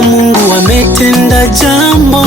Kama Mungu ametenda jambo,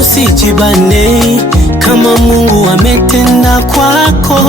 usijibane. Kama Mungu ametenda kwako,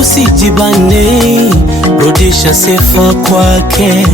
usijibane. Rudisha sifa kwake,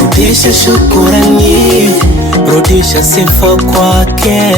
rudisha shukurani, rudisha sifa kwake,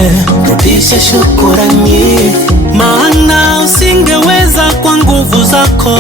rudisha shukurani. Maana usingeweza kwa nguvu zako,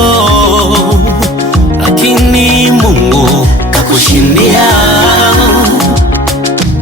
lakini Mungu kakushindia.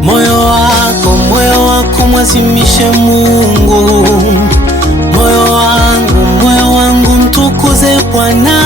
Moyo wako mwazimishe Mungu. Moyo wangu mtukuze Bwana.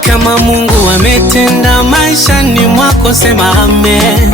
Kama Mungu ametenda maishani mwako, sema amen.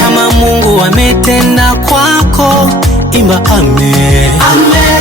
Kama Mungu ametenda kwako, imba amen.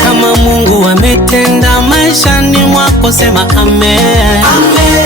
Kama Mungu ametenda maishani mwako, sema amen.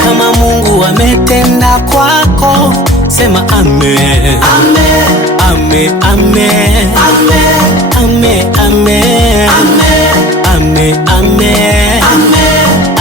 Kama Mungu ametenda kwako, sema amen. Amen, amen. Amen, amen. Amen, amen.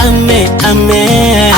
Amen, amen.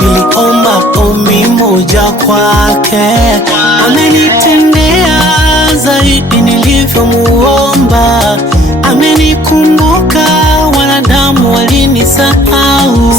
Niliomba ombi moja kwake, amenitendea zaidi nilivyomuomba. Amenikumbuka, wanadamu walinisahau.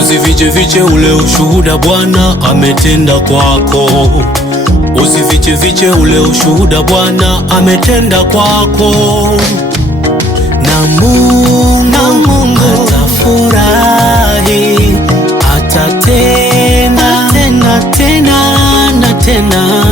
Usifiche ule ushuhuda, Bwana ametenda kwako. Usifiche ule ushuhuda, Bwana ametenda kwako. Na Mungu atafurahi, atatenda tena na tena.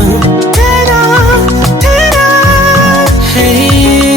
Hey,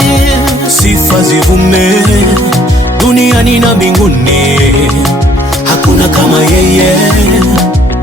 sifa zivume duniani na mbinguni, hakuna kama yeye.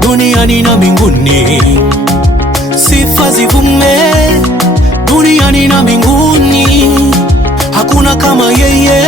Duniani na mbinguni, sifa zivume duniani na mbinguni, hakuna kama yeye.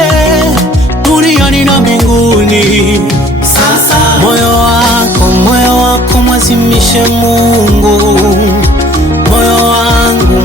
Duniani na mbinguni. Sasa moyo wako mwazimishe Mungu.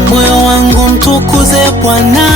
Moyo wangu mtukuze Bwana.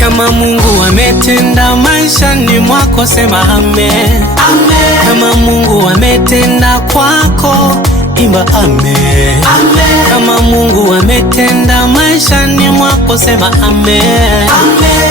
Kama Mungu ametenda maishani mwako, sema amen. Kama Mungu ametenda kwako, imba amen. Kama Mungu ametenda maishani mwako, sema amen.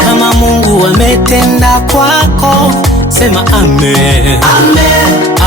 Kama Mungu ametenda kwako, sema amen.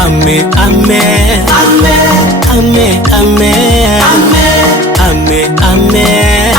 Amen, amen. Amen, amen. Amen, amen.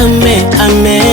Amen, amen.